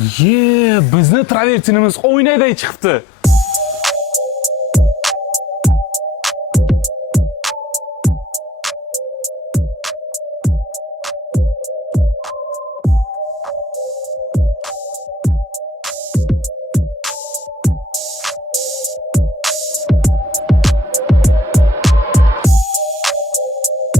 Bizni travertinimiz o'ynaday chiqibdi.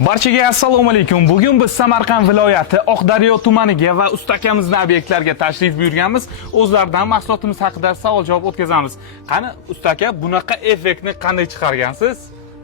Barchaga assalomu alaykum. Bugun biz Samarqand viloyati Oqdaryo tumaniga va ustakamizning obyektlariga tashrif buyurganmiz. O'zlaridan mahsulotimiz haqida savol-javob o'tkazamiz. Qani, ustaka, bunaqa effektni qanday chiqargansiz?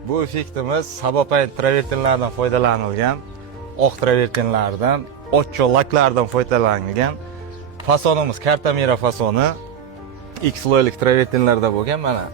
Bu effektimiz sabopayn travertinlardan foydalanilgan, oq travertinlardan, ochcho laklardan foydalanilgan. Fasonimiz kartamira fasoni. X loylik travertinlarda bo'lgan, mana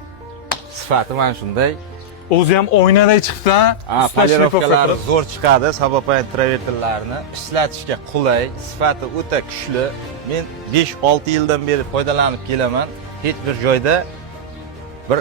sifati mana shunday. O'zi ham o'ynaday chiqdi. Polirovkalar zo'r chiqadi. Sabopayn travertinlarni ishlatishga qulay, sifati o'ta kuchli. Men 5-6 yildan beri foydalanib kelaman. Hech bir joyda bir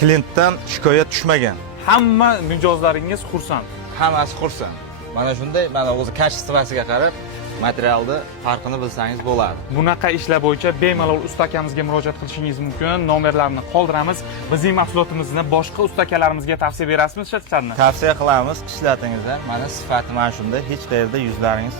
klientdan shikoyat tushmagan. Hamma mijozlaringiz xursand. Hammasi xursand. Mana shunday, mana o'zi kачествосiga qarab materialni farqini bilsangiz bo'ladi. Bunaqa ishlar bo'yicha bemalol ustakamizga murojaat qilishingiz mumkin. Nomerlarni qoldiramiz. Bizning mahsulotimizni boshqa ustakalarimizga tavsiya berasizmi ishlatishlarni? Tavsiya qilamiz, ishlatingizlar. Mana sifati mana shunday, hech qayerda yuzlaringiz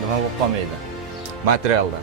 nima bo'lib qolmaydi. Materialda.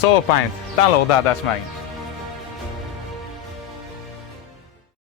Sabopayn tanlovda adashmang.